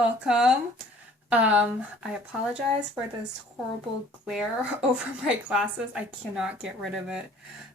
welcome. I apologize for this horrible glare over my glasses. I cannot get rid of it.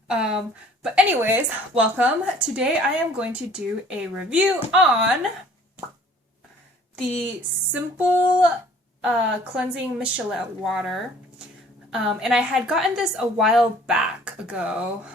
But anyways, welcome. Today I am going to do a review on the simple cleansing Micellar water. And I had gotten this a while back ago.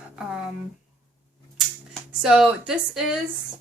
So this is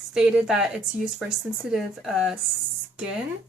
stated that it's used for sensitive skin.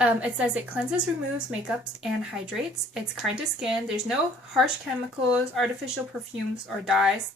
It says it cleanses, removes makeups, and hydrates. It's kind to skin. There's no harsh chemicals, artificial perfumes, or dyes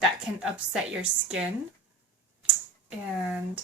that can upset your skin. And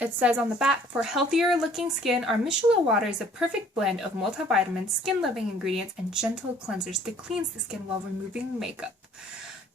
it says on the back, for healthier looking skin, our Micellar water is a perfect blend of multivitamins, skin-loving ingredients, and gentle cleansers that cleans the skin while removing makeup.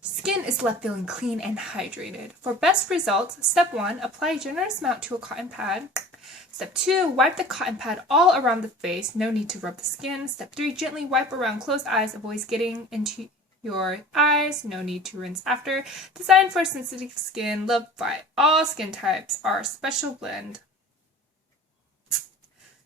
Skin is left feeling clean and hydrated. For best results, step 1, apply a generous amount to a cotton pad. Step 2, wipe the cotton pad all around the face. No need to rub the skin. Step 3, gently wipe around closed eyes. Avoid getting into your eyes. No need to rinse after. Designed for sensitive skin. Loved by all skin types. Our special blend.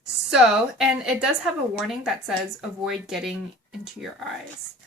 So, and it does have a warning that says avoid getting into your eyes.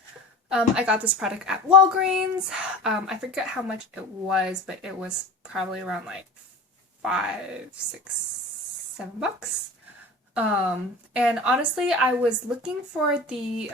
I got this product at Walgreens. I forget how much it was, but it was probably around like $5, $6, $7. And honestly, I was looking for the,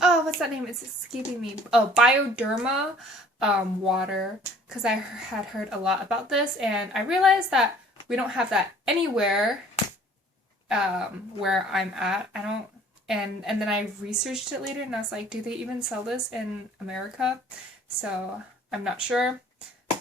what's that name? It's escaping me. Oh, Bioderma, water, because I had heard a lot about this, and I realized that we don't have that anywhere, where I'm at. I don't. And then I researched it later and I was like, do they even sell this in America? So I'm not sure,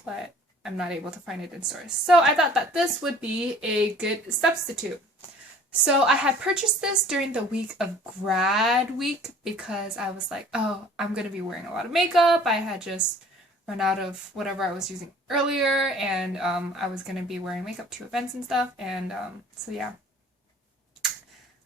but I'm not able to find it in stores. So I thought that this would be a good substitute. So I had purchased this during the week of grad week because I was like, oh, I'm going to be wearing a lot of makeup. I had just run out of whatever I was using earlier, and I was going to be wearing makeup to events and stuff. And so yeah,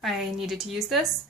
I needed to use this.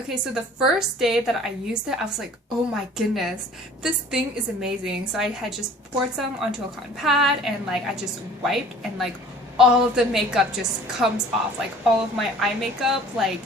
Okay, so the first day that I used it, I was like, oh my goodness, this thing is amazing. So I had just poured some onto a cotton pad, and like I just wiped, and like all of the makeup just comes off, like all of my eye makeup, like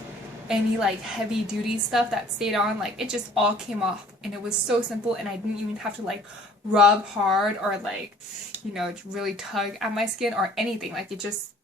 any like heavy duty stuff that stayed on, like it just all came off, and it was so simple, and I didn't even have to like rub hard or like, you know, really tug at my skin or anything. Like it just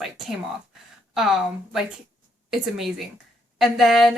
like came off. Like it's amazing. And then,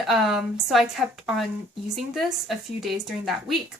so I kept on using this a few days during that week.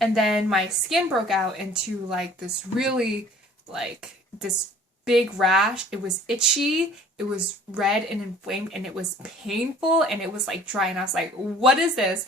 And then my skin broke out into like this really, like this big rash. It was itchy, it was red and inflamed, and it was painful, and it was like dry. And I was like, what is this?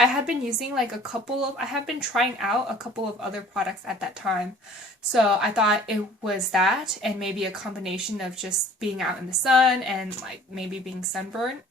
I had been using like I had been trying out a couple of other products at that time. So I thought it was that, and maybe a combination of just being out in the sun and like maybe being sunburned.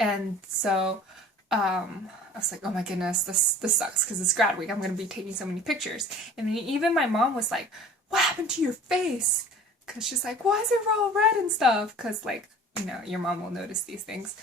And so I was like, oh my goodness, this sucks because it's grad week. I'm going to be taking so many pictures. And then even my mom was like, what happened to your face? Because she's like, why is it all red and stuff? Because like, you know, your mom will notice these things.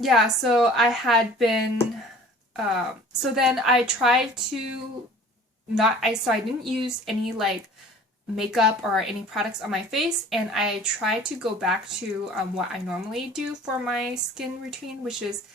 Yeah, so I had been, so then I tried to so I didn't use any like makeup or any products on my face, and I tried to go back to what I normally do for my skin routine, which is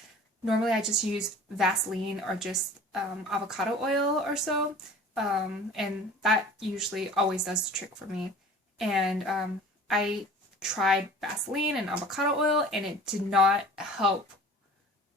normally I just use Vaseline or just avocado oil or so, and that usually always does the trick for me. And I tried Vaseline and avocado oil, and it did not help.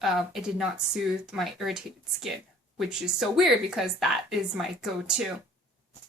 It did not soothe my irritated skin, which is so weird because that is my go-to.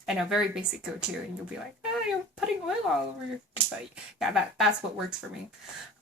I know, very basic go-to, and you'll be like, oh, you're putting oil all over your face. But yeah, that's what works for me.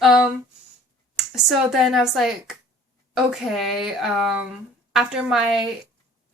So then I was like, okay, after my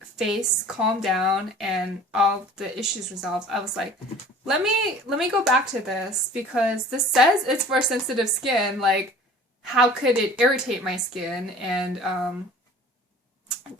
face calmed down and all the issues resolved, I was like, let me go back to this, because this says it's for sensitive skin. Like, how could it irritate my skin? And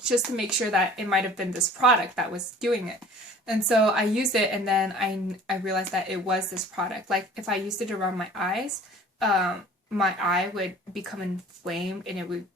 just to make sure that it might have been this product that was doing it. And so I used it, and then I realized that it was this product. Like, if I used it around my eyes, my eye would become inflamed, and it would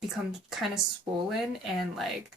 become kind of swollen, and like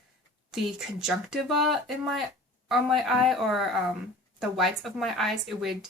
the conjunctiva in my on my eye, or the whites of my eyes, it would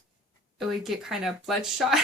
get kind of bloodshot.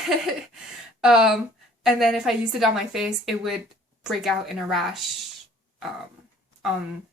And then if I used it on my face, it would break out in a rash on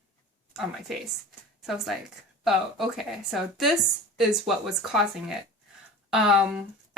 my face. So I was like, oh, okay, so this is what was causing it.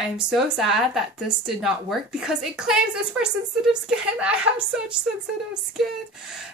I'm so sad that this did not work because it claims it's for sensitive skin. I have such sensitive skin.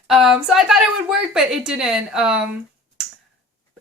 So I thought it would work, but it didn't.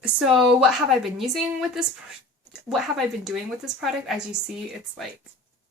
So what have I been using with this? What have I been doing with this product? As you see, it's like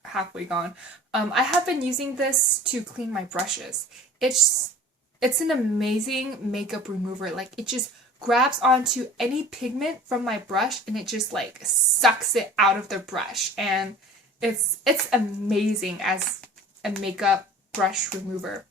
halfway gone. I have been using this to clean my brushes. It's an amazing makeup remover. Like, it just grabs onto any pigment from my brush and it just like sucks it out of the brush, and it's amazing as a makeup brush remover.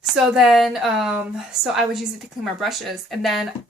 So then so I would use it to clean my brushes, and then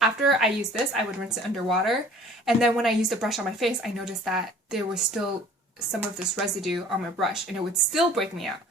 after I use this, I would rinse it underwater, and then when I used the brush on my face, I noticed that there was still some of this residue on my brush and it would still break me out.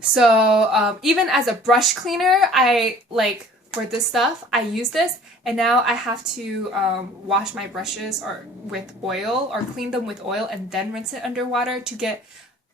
So even as a brush cleaner, I like, for this stuff, I use this, and now I have to wash my brushes with oil, or clean them with oil and then rinse it underwater to get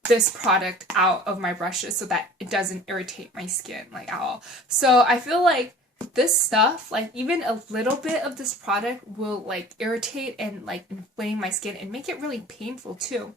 this product out of my brushes so that it doesn't irritate my skin like at all. So I feel like this stuff, like even a little bit of this product will like irritate and like inflame my skin and make it really painful too.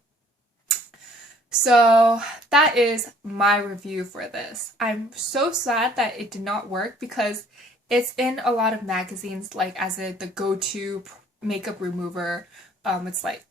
So that is my review for this. I'm so sad that it did not work because it's in a lot of magazines like as the go-to makeup remover. It's like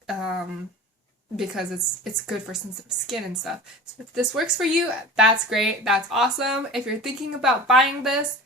because it's good for sensitive skin and stuff. So if this works for you, that's great. That's awesome. If you're thinking about buying this,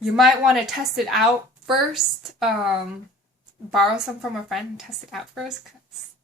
you might want to test it out first. Borrow some from a friend and test it out first, because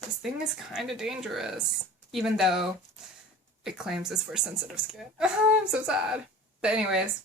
this thing is kind of dangerous, even though it claims it's for sensitive skin. I'm so sad. But anyways,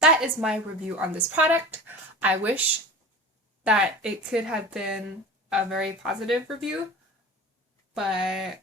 that is my review on this product. I wish that it could have been a very positive review, but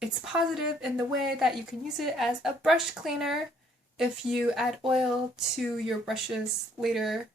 it's positive in the way that you can use it as a brush cleaner if you add oil to your brushes later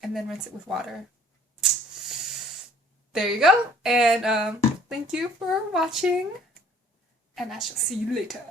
and then rinse it with water. There you go, and thank you for watching, and I shall see you later.